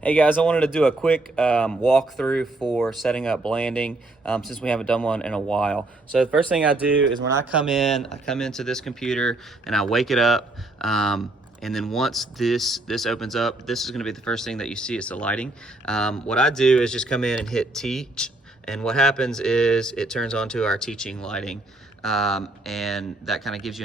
Hey guys, I wanted to do a quick walkthrough for setting up Blanding since we haven't done one in a while. So the first thing I do is when I come into this computer and I wake it up. And then once this opens up, this is going to be the first thing that you see. It's the lighting. What I do is just come in and hit teach. And what happens is it turns on to our teaching lighting. And that kind of gives you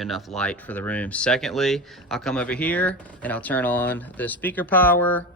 enough light for the room. Secondly, I'll come over here and I'll turn on the speaker power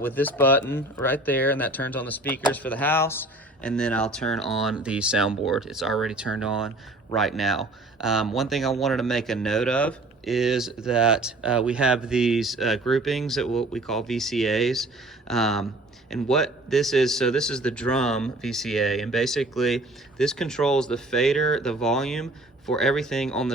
with this button right there, and that turns on the speakers for the house. And then I'll turn on the soundboard. It's already turned on right now. One thing I wanted to make a note of is that we have these groupings that we call VCAs. And what this is, so this is the drum VCA, and basically this controls the fader, the volume for everything on the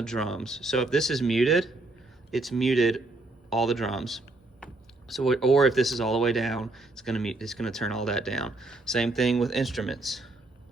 drums. So if this is muted, it's muted all the drums. So, or if this is all the way down, it's gonna turn all that down. Same thing with instruments,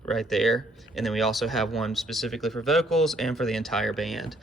right there. And then we also have one specifically for vocals and for the entire band.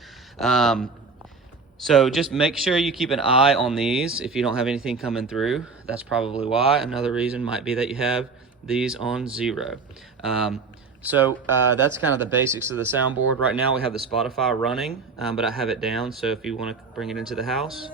So just make sure you keep an eye on these. If you don't have anything coming through, that's probably why. Another reason might be that you have these on 0. That's kind of the basics of the soundboard. Right now we have the Spotify running, but I have it down. So if you want to bring it into the house,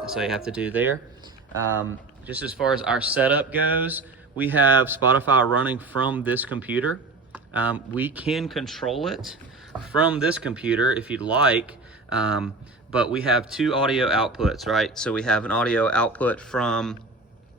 that's all you have to do there. Just as far as our setup goes, we have Spotify running from this computer. We can control it from this computer if you'd like, but we have 2 audio outputs, right? So we have an audio output from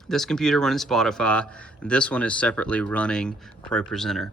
this computer running Spotify, and this one is separately running ProPresenter.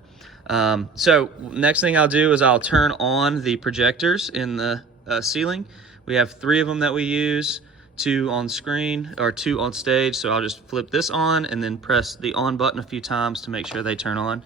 So next thing I'll do is I'll turn on the projectors in the ceiling. We have 3 of them that we use. 2 on screen or 2 on stage, so I'll just flip this on and then press the on button a few times to make sure they turn on.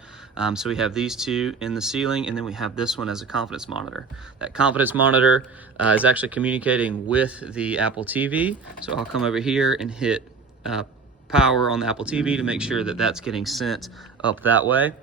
So we have these 2 in the ceiling, and then we have this one as a confidence monitor. That confidence monitor is actually communicating with the Apple TV, so I'll come over here and hit power on the Apple TV to make sure that that's getting sent up that way.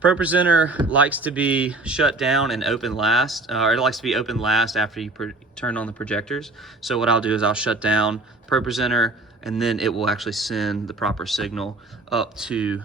ProPresenter likes to be shut down and open last, or it likes to be open last after you turn on the projectors. So what I'll do is I'll shut down ProPresenter, and then it will actually send the proper signal up to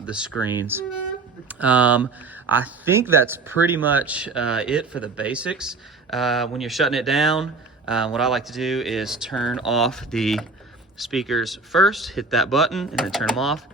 the screens. I think that's pretty much it for the basics. When you're shutting it down, what I like to do is turn off the speakers first, hit that button, and then turn them off.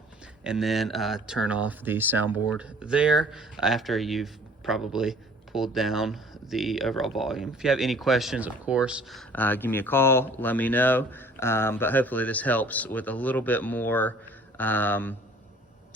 And then turn off the soundboard there after you've probably pulled down the overall volume. If you have any questions, of course, give me a call, let me know. But hopefully this helps with a little bit more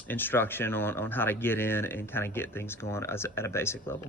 instruction on how to get in and kind of get things going at a basic level.